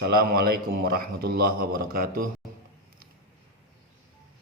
Assalamualaikum warahmatullahi wabarakatuh.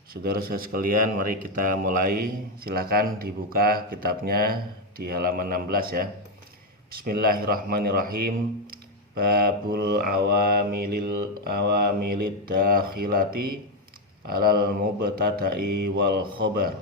Saudara-saudara sekalian, mari kita mulai. Silakan dibuka kitabnya di halaman 16 ya. Bismillahirrahmanirrahim. Babul awamilid dakhilati alal mubtada'i wal khobar.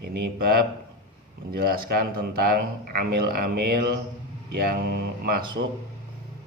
Ini bab menjelaskan tentang amil-amil yang masuk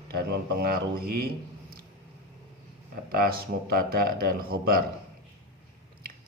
dan mempengaruhi atas mubtada dan khobar.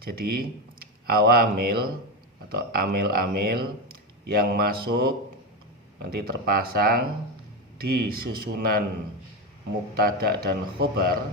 Jadi awamil atau amil-amil yang masuk nanti terpasang di susunan mubtada dan khobar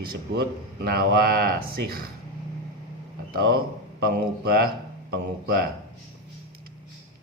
disebut nawasikh atau pengubah-pengubah.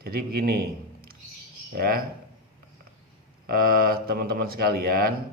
Jadi begini ya, teman-teman sekalian,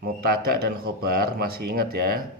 mubtada dan khobar masih ingat ya?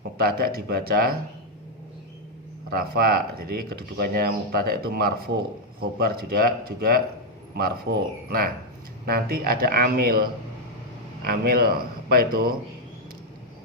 Mubtada dibaca rafa, jadi kedudukannya mubtada itu marfu, khobar juga marfu. Nah, nanti ada amil apa itu?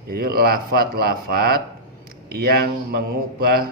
Jadi lafat-lafat yang mengubah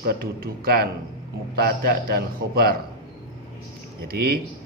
kedudukan mubtada dan khobar. Jadi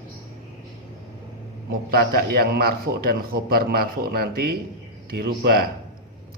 mubtada yang marfu dan khobar marfu nanti dirubah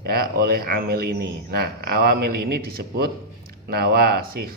ya oleh amil ini. Nah, awamil ini disebut nawasikh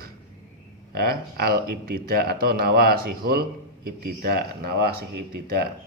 ya, al-ibtida atau nawasihul ibtida, nawasikh ibtida.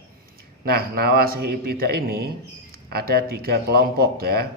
Nah, nawasikh ibtida ini ada 3 kelompok ya.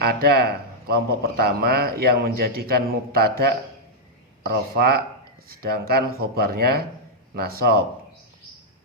Ada kelompok pertama yang menjadikan mubtada rafa sedangkan khobarnya nasab.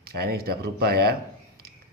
Nah, ini sudah berubah ya.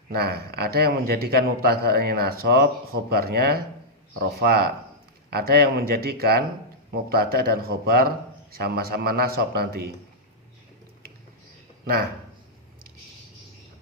Nah, ada yang menjadikan mubtada'nya nasab, khobarnya rafa. Ada yang menjadikan mubtada dan khobar sama-sama nasab nanti. Nah,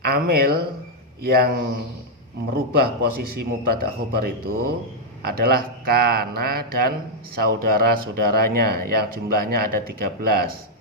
amil yang merubah posisi mubtada khobar itu adalah kana dan saudara-saudaranya yang jumlahnya ada 13,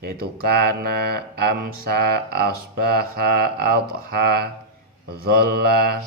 yaitu kana, amsa, asbaha, adha, zolla,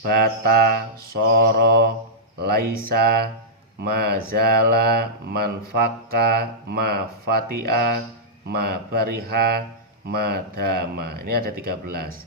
bata, soro, laisa, mazala, manfaka, mafati'a, mabariha, madama. Ini ada 13.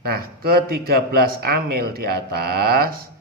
Nah, ke-13 amil di atas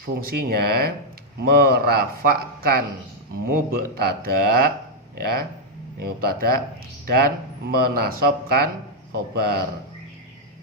fungsinya merafakkan mubtada ya, mubtada dan menasabkan khobar.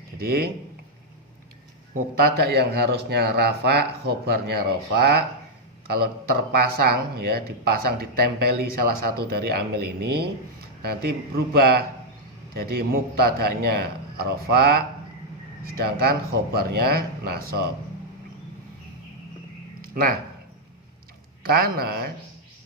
Jadi mubtada yang harusnya rafa, khobarnya rafa, kalau terpasang ya, dipasang, ditempeli salah satu dari amil ini, nanti berubah jadi mubtadanya rafa sedangkan khobarnya nasab. Nah, kana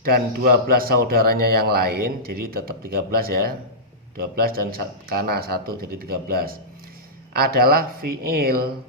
dan 12 saudaranya yang lain, jadi tetap 13 ya, 12 dan kana 1 jadi 13, adalah fiil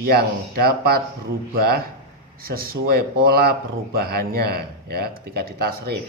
yang dapat berubah sesuai pola perubahannya ya ketika ditasrif.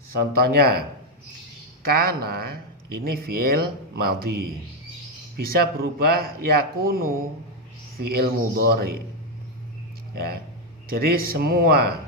Contohnya, kana ini fiil madhi, bisa berubah yakunu fiil mudhari ya. Jadi semua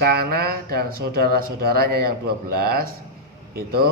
kana dan saudara-saudaranya yang 12 itu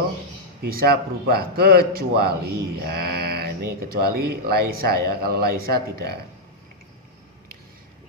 bisa berubah kecuali, nah ini kecuali laisa ya, kalau laisa tidak.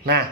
Nah,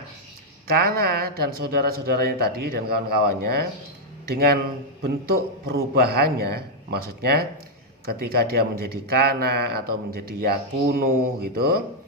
kana dan saudara-saudaranya tadi dan kawan-kawannya dengan bentuk perubahannya, maksudnya ketika dia menjadi kana atau menjadi yakunu gitu,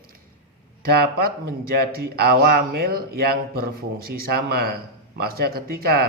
dapat menjadi awamil yang berfungsi sama. Maksudnya ketika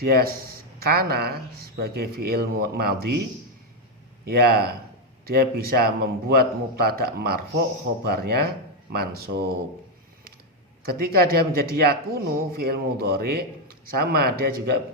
dia kana sebagai fiil madhi ya, dia bisa membuat mubtada marfu, khobarnya mansub. Ketika dia menjadi yakunu fiil mudhari, sama, dia juga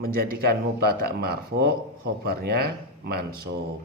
menjadikan mubtada marfu, khobarnya mansub.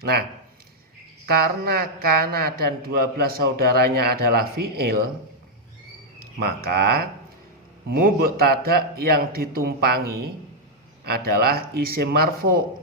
Nah, karena kana dan 12 saudaranya adalah fiil, maka mubtada yang ditumpangi adalah isim marfu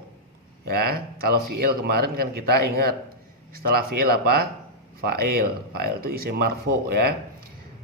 ya. Kalau fi'il kemarin kan kita ingat setelah fi'il apa? Fa'il. Fa'il itu isim marfu ya.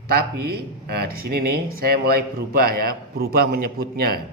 Tapi nah di sini nih saya mulai berubah ya, berubah menyebutnya.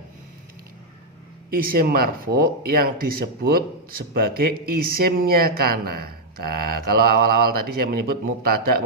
Isim marfu yang disebut sebagai isimnya kana. Nah, kalau awal-awal tadi saya menyebut mubtada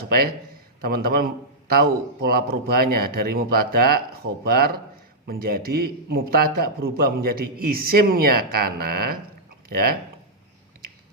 supaya teman-teman tahu pola perubahannya dari mubtada khobar menjadi mubtada berubah menjadi isimnya kana ya.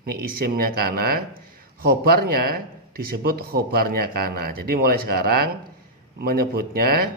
Ini isimnya kana, khobarnya disebut khobarnya kana. Jadi mulai sekarang menyebutnya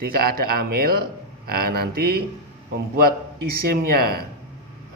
ketika ada amil, nah, nanti membuat isimnya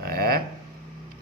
ya.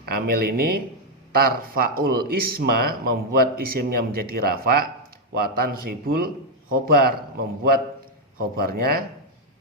Amil ini tarfaul isma, membuat isimnya menjadi rafa, watan sibul khobar, membuat khobarnya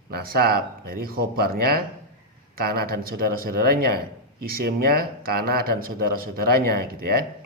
nasab. Jadi khobarnya kana dan saudara-saudaranya, isimnya kana dan saudara-saudaranya gitu ya.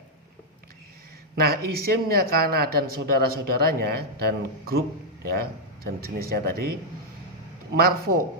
Nah, isimnya kana dan saudara-saudaranya dan grup ya dan jenisnya tadi marfu,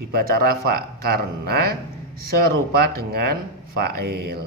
dibaca rafa karena serupa dengan fa'il.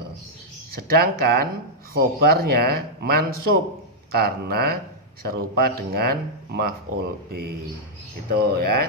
Sedangkan khobarnya mansub karena serupa dengan maf'ul bi. Itu ya.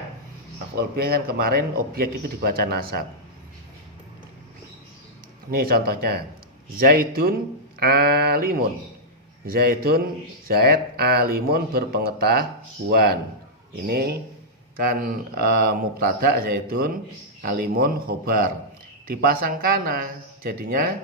Maf'ul bi kan kemarin objek itu dibaca nasab. Ini contohnya. Zaidun alimun. Zaid alimun berpengetahuan. Ini kan mubtada zaidun alimun khobar. Dipasang kana jadinya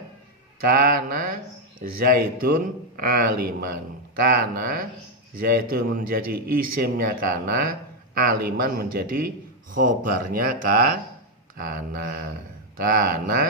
kana zaidun aliman. Kana zaidun menjadi isimnya kana, aliman menjadi khobarnya kana. Kana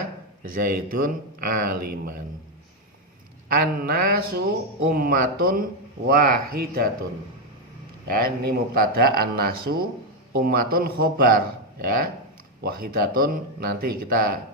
zaidun aliman. An-nasu ummatun wahidatun. Ya, ini mubtada an-nasu ummatun khobar ya. Wahidatun nanti kita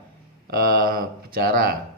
bicara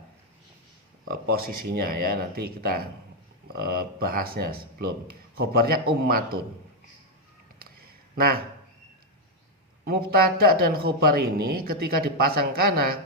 posisinya ya, nanti kita bahasnya sebelum. Khobarnya ummatun. Nah, mubtada dan khobar ini ketika dipasang kana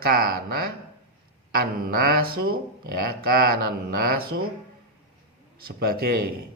an-nasu ya, kana an-nasu sebagai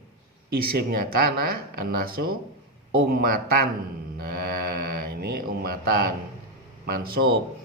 isimnya kana, an-nasu ummatan. Nah, ini ummatan mansub.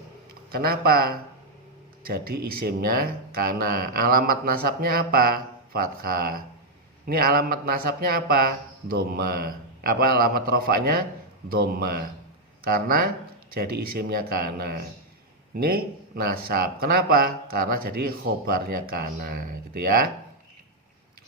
Kenapa? Jadi isimnya kana. Alamat nasabnya apa? Fathah. Ini alamat nasabnya apa? Dhamma. Apa alamat rafa'nya? Dhamma. Karena jadi isimnya kana. Ini nasab. Kenapa? Karena jadi khobarnya kana, gitu ya.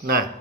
Nah,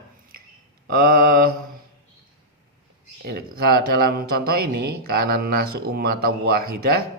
dalam contoh ini kanan nasu ummatan wahidah,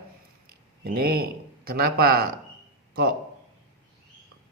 ini kenapa kok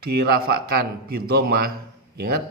dirafakkan bidhamah? Ingat,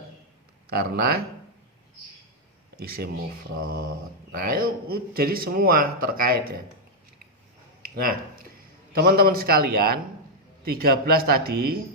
karena isim mufrad. Nah, itu jadi semua terkait ya. Nah, teman-teman sekalian, 13 tadi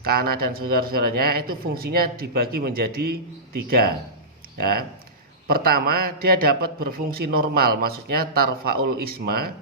kana dan saudara-saudaranya itu fungsinya dibagi menjadi 3 ya. Pertama, dia dapat berfungsi normal, maksudnya tarfaul isma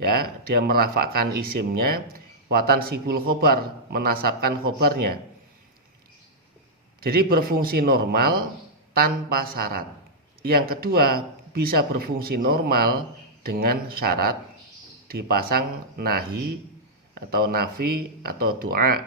ya, dia merafakkan isimnya, watan sibul khobar, menasabkan khobarnya. Jadi berfungsi normal tanpa syarat. Yang kedua, bisa berfungsi normal dengan syarat, dipasang nahi atau nafi atau doa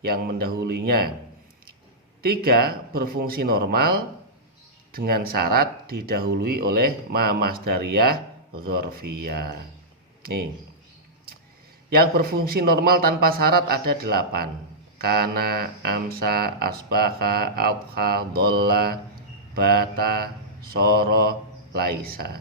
yang mendahulunya. 3, berfungsi normal dengan syarat didahului oleh ma masdariyah dzarfiyah. Nih. Yang berfungsi normal tanpa syarat ada 8. Kana, amsa, asbaha, adha, dhalla, bata, soro, laisa.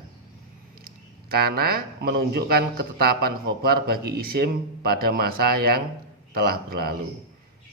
Kana menunjukkan ketetapan khobar bagi isim pada masa yang telah berlalu.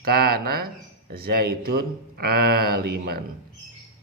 Kana zaidun aliman.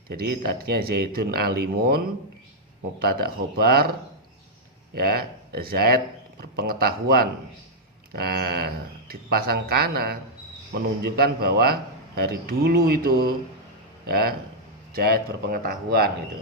Jadi tadinya zaidun alimun, mubtada khobar ya, zaid berpengetahuan. Nah, dipasang kana menunjukkan bahwa hari dulu itu ya zaid berpengetahuan itu.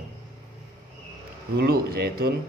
Dulu zaidun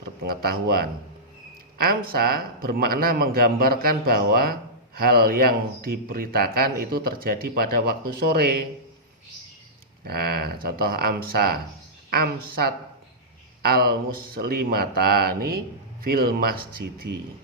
berpengetahuan. Amsa bermakna menggambarkan bahwa hal yang diberitakan itu terjadi pada waktu sore. Nah, contoh amsa. Amsat al muslimatani fil masjidi.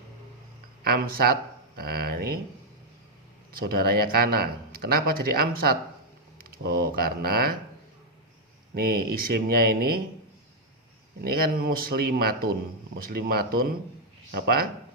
Amsat. Nah, ini saudaranya Kana. Kenapa jadi amsat? Oh, karena nih isimnya ini kan muslimatun. Muslimatun apa?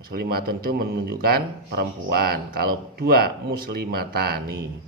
Muslimatun itu menunjukkan perempuan. Kalau dua muslimatani.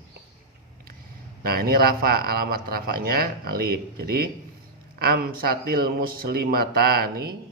Nah, ini rafa, alamat rafanya alif. Jadi amsatil muslimatani,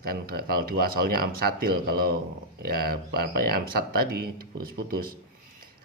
kan kalau di wasolnya amsatil, kalau ya apa ya amsat tadi diputus-putus.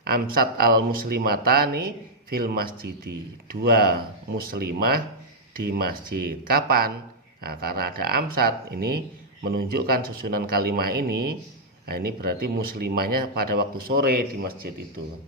Amsat al muslimatani fil masjidi. Dua muslimah di masjid. Kapan? Nah, karena ada amsat ini menunjukkan susunan kalimat ini. Nah, ini berarti muslimahnya pada waktu sore di masjid itu.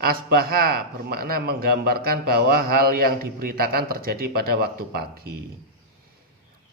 Asbaha bermakna menggambarkan bahwa hal yang diberitakan terjadi pada waktu pagi.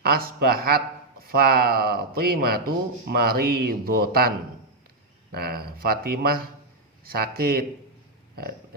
Asbahat Fatimatu maridotan. Nah, Fatimah sakit.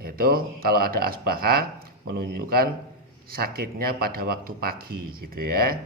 Itu kalau ada asbaha menunjukkan sakitnya pada waktu pagi gitu ya.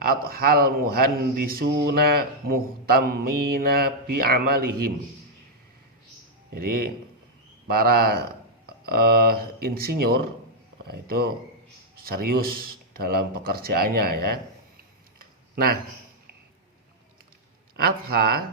Adhal muhandisuna muhtammina bi amalihim. Jadi para insinyur itu serius dalam pekerjaannya ya. Nah, adha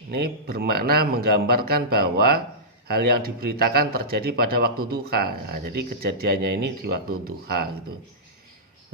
ini bermakna menggambarkan bahwa hal yang diberitakan terjadi pada waktu duha. Nah, jadi kejadiannya ini di waktu duha gitu.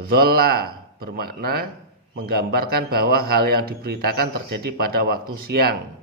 Dholla bermakna menggambarkan bahwa hal yang diberitakan terjadi pada waktu siang.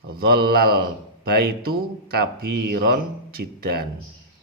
Dhollal baitu kabiron jiddan.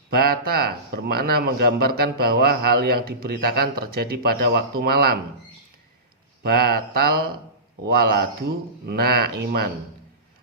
Bata bermakna menggambarkan bahwa hal yang diberitakan terjadi pada waktu malam. Batal waladu naiman.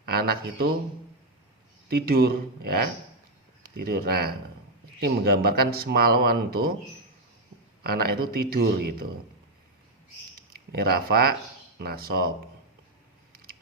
Anak itu tidur ya. Tidur. Nah, ini menggambarkan semalaman tuh anak itu tidur gitu. Ini rafa nasab.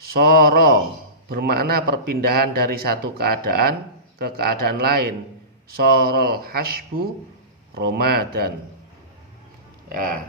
Soro bermakna perpindahan dari satu keadaan ke keadaan lain. Sorol hasbu Ramadan. Ya.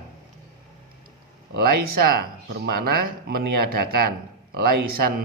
Laisa bermakna meniadakan. Laisan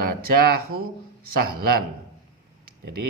najahu sahlan. Jadi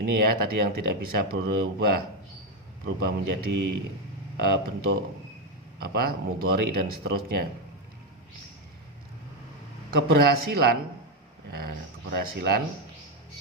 ini ya tadi yang tidak bisa berubah menjadi bentuk apa mudhari dan seterusnya. Keberhasilan, ya, keberhasilan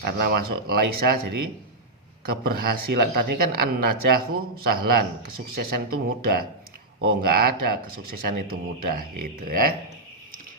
karena masuk laisa jadi keberhasilan tadi kan an-najahu sahlan, kesuksesan itu mudah. Oh, enggak ada kesuksesan itu mudah gitu ya.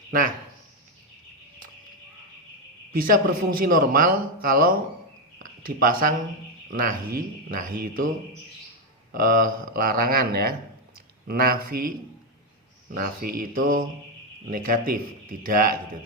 Nah, bisa berfungsi normal kalau dipasang nahi. Nahi itu larangan ya. Nafi itu negatif, tidak gitu.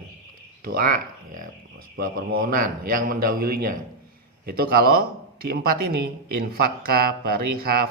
Doa ya, sebuah permohonan yang mendahulunya. Itu kalau di empat ini infakka, bariha,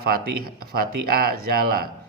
fatiha, jala.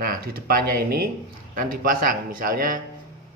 Nah, di depannya ini nanti dipasang misalnya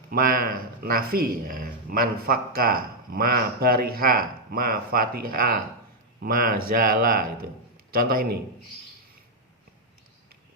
ma nafi ya, man fakka, ma bariha, ma fatiha, ma jala itu. Contoh ini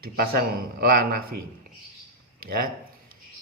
dipasang la nafi ya.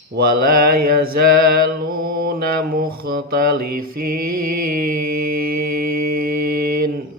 Wala yazaluna mukhtalifin.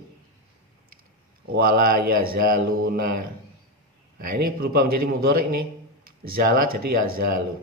Wala yazaluna. Nah, ini berubah menjadi mudhari nih. Zala jadi yazalu.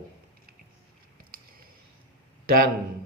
Dan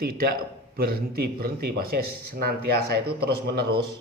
tidak berhenti-berhenti, maksudnya senantiasa itu terus menerus.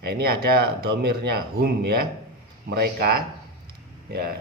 Nah, ini ada domirnya hum ya, mereka ya.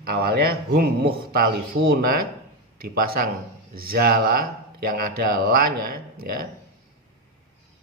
Awalnya hum mukhtalifuna dipasang zala yang ada lanya ya.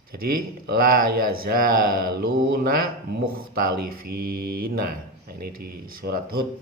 Jadi la yazaluna mukhtalifina. Nah, ini di surat Hud.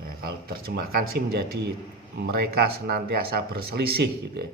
Nah, kalau terjemahkan sih menjadi mereka senantiasa berselisih gitu ya.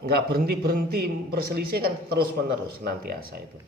Enggak berhenti berselisih kan terus menerus senantiasa itu.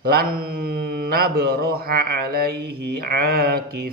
lan nabroha alaihi akifin.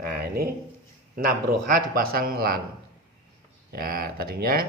Nah, ini nabroha dipasang lan. Ya, tadinya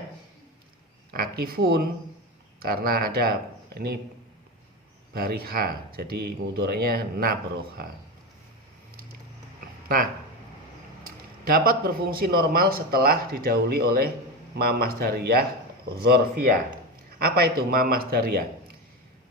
akifun karena ada ini bariha, jadi mudhari'nya nabroha. Nah, dapat berfungsi normal setelah didahului oleh ma masdariyah dzarfiyah. Apa itu ma masdariyah?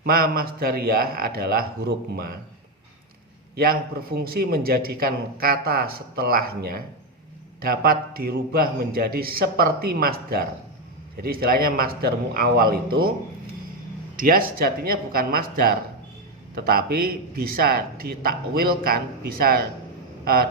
Ma masdariyah adalah huruf ma yang berfungsi menjadikan kata setelahnya dapat dirubah menjadi seperti masdar. Jadi istilahnya masdar mu'awwal itu dia sejatinya bukan masdar, tetapi bisa ditakwilkan, bisa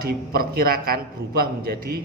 diperkirakan berubah menjadi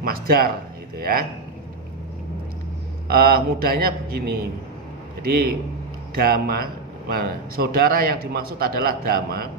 masdar gitu ya. Mudahnya begini. Jadi dama, saudara yang dimaksud adalah dama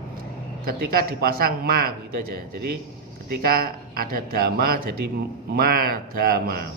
ketika dipasang ma gitu aja. Jadi ketika ada dama jadi ma dama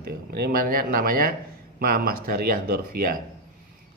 gitu. Ini namanya ma masdariyah dzarfiyah.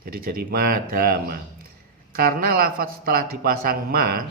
Jadi ma dama. Karena lafadz setelah dipasang ma,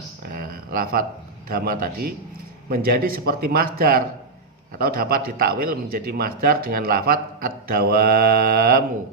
lafadz dama tadi menjadi seperti masdar atau dapat ditakwil menjadi masdar dengan lafadz ad-dawamu.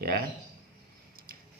Ya.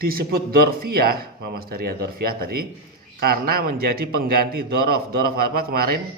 Disebut dzarfiyah, ma masdariyah dzarfiyah tadi karena menjadi pengganti dzaraf. Dzaraf apa kemarin?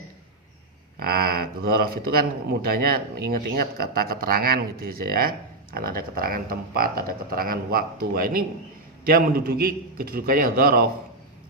Nah, dzaraf itu kan mudahnya ingat-ingat kata keterangan gitu ya. Kan ada keterangan tempat, ada keterangan waktu. Nah, ini dia menduduki kedudukannya dzaraf,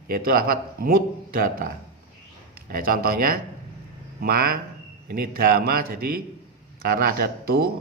yaitu lafadz muddata. Nah, contohnya ma ini dama jadi karena ada tu,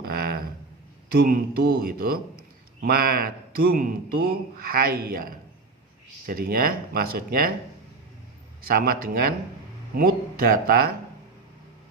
dumtu gitu. Ma dumtu hayya. Jadinya maksudnya sama dengan muddata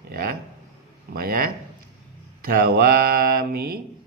ya. Namanya dawami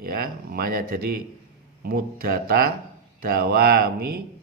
ya, namanya jadi muddata dawami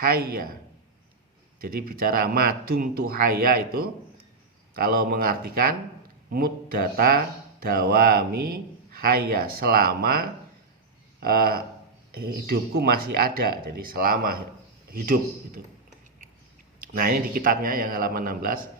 hayya. Jadi bicara madum tu hayya itu kalau mengartikan muddata dawami hayya, selama hidupku masih ada, jadi selama hidup itu. Nah, ini di kitabnya yang halaman 16.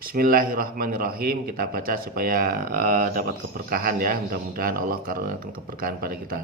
Bismillahirrahmanirrahim, kita baca supaya dapat keberkahan ya. Mudah-mudahan Allah karuniakan keberkahan pada kita.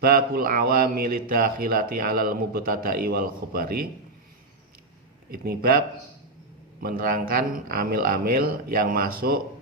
Babul awamil dakhilati 'alal mubtada'i wal khabari. Ini bab menerangkan amil-amil yang masuk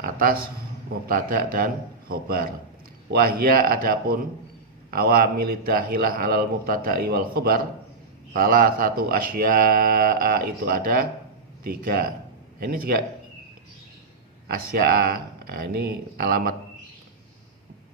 atas mubtada dan khabar. Wahya adapun awamil dakhilah 'alal mubtada'i wal khabar, salah satu asya'a itu ada 3. Ini juga asya'a. Nah, ini alamat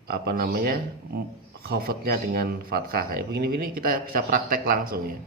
apa namanya khafadnya dengan fathah kayak begini kita bisa praktek langsung ya.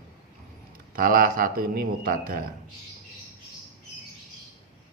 Salah satu ini mubtada.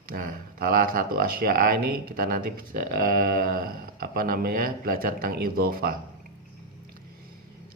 Nah, salah satu asya'a ini kita nanti bisa belajar tentang idhofah.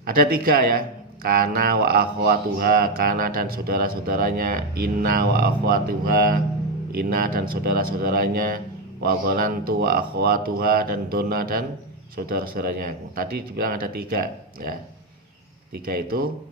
Ada 3 ya. Kana wa akhwatuha, kana dan saudara-saudaranya. Inna wa akhwatuha, inna dan saudara-saudaranya. Wa dhanantu wa akhwatuha, dan donna dan saudara-saudaranya. Tadi dibilang ada 3 ya. 3 itu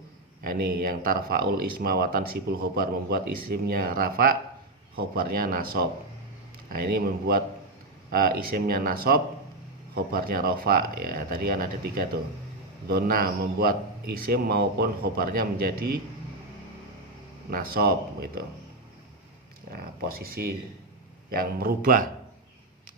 ini yang tarfaul isma wa tansibul khobar, membuat isimnya rafa, khobarnya nasab. Nah, ini membuat isimnya nasab, khobarnya rafa ya. Tadi kan ada 3 tuh. Donna membuat isim maupun khobarnya menjadi nasab gitu. Nah, posisi yang merubah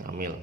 amil.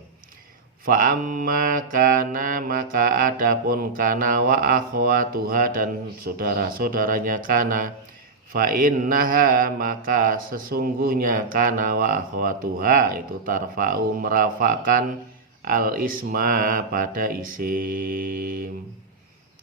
Fa amma kana, maka adapun kana wa akhwatuha dan saudara-saudaranya kana, fa innaha, maka sesungguhnya kana wa akhwatuha itu tarfa'u, merafakan al isma pada isim.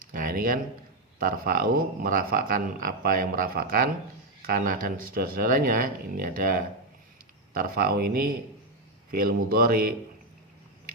Nah, ini kan tarfa'u merafakan apa yang merafakan kana dan saudara-saudaranya. Ini ada tarfa'u ini fi'il mudhari.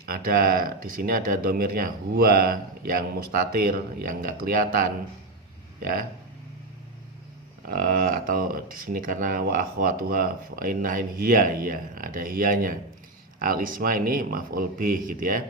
Ada di sini ada domirnya huwa yang mustatir, yang enggak kelihatan ya. Atau di sini karena wa akhwatuha fa innahin hiya, ya ada hiyanya. Al isma ini maf'ul bih gitu ya.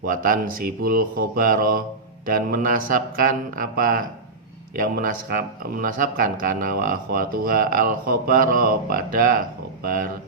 Watan sibul khobaro, dan menasabkan apa yang menasabkan kana wa akhwatuha al khobaro pada khobar.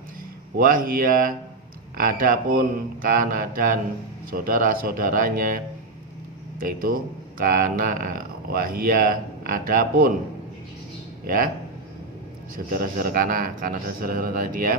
Wahia, adapun kana dan saudara-saudaranya, yaitu kana wahia adapun, ya saudara-saudara kana dan saudara tadi ya.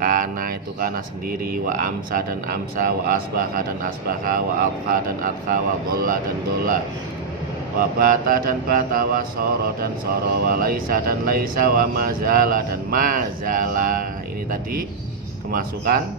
Kana itu kana sendiri, wa amsa dan amsa, wa asbaha dan asbaha, wa adha dan adha, wa dolla dan dolla, wa bata dan bata, wa soro dan soro, wa laisa dan laisa, wa mazala dan mazala. Ini tadi kemasukan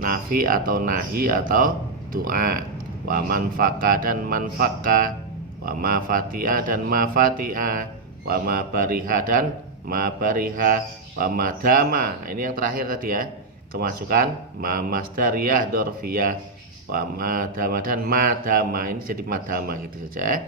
nafi atau nahi atau doa. Wa manfaka dan manfaka, wa mafati'a dan mafati'a, wa mabariha dan mabariha, wa madama. Ini yang terakhir tadi ya, kemasukan ma masdariyah dorfiyah, wa madama dan madama. Ini jadi madama gitu saja ya.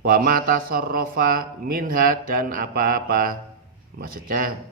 Wa matasarrafa minha, dan apa-apa, maksudnya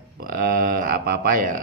apa-apa ya.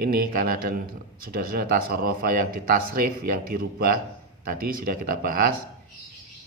Ini karena dan saudara-saudara tasarrufa yang ditasrif, yang dirubah, tadi sudah kita bahas.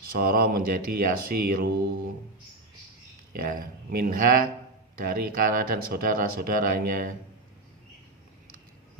Soro menjadi yasiru, ya, minha dari kana dan saudara-saudaranya.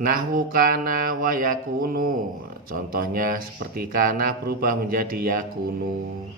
Nahwu kana wa yakunu, contohnya seperti kana berubah menjadi yakunu,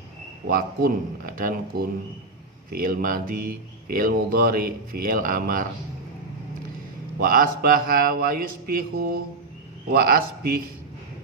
wakun dan kun, fi'il madhi, fi'il mudhari, fi'il amar. Wa asbaha wa yusbihu, wa asbih,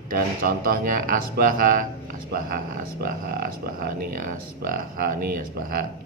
dan contohnya asbaha, asbaha, asbaha, asbahani, asbahani, asbaha.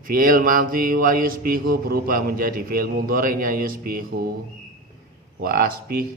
Fi'il madhi wa yusbihu berubah menjadi fi'il mudhari'nya yusbihu, wa asbih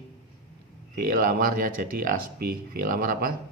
fi'il amarnya jadi asbih. Fi'il amar apa?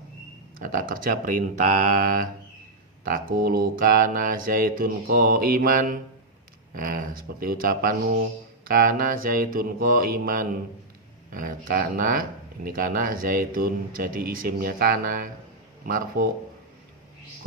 Kata kerja perintah. Taqulu kana zaitun qa'iman. Nah, seperti ucapanmu kana zaitun qa'iman. Nah, kana, ini kana zaitun jadi isimnya kana marfu,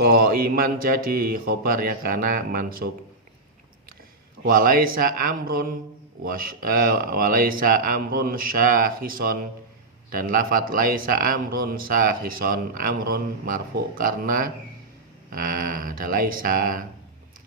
qa'iman jadi khobarnya kana mansub. Walaisa amrun walaisa amrun syahison, dan lafat laisa amrun syahison, amrun marfu karena ada laisa.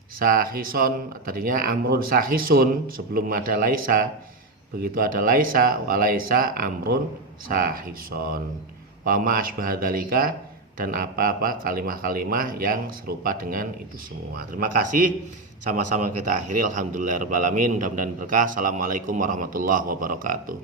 Sahison tadinya amrun sahisun sebelum ada laisa, begitu ada laisa walaisa amrun sahison. Wa ma asbaha dzalika, dan apa-apa kalimah-kalimah yang serupa dengan itu semua. Terima kasih, sama-sama kita akhiri. Alhamdulillahirabbil alamin, mudah-mudahan berkah. Assalamualaikum warahmatullahi wabarakatuh.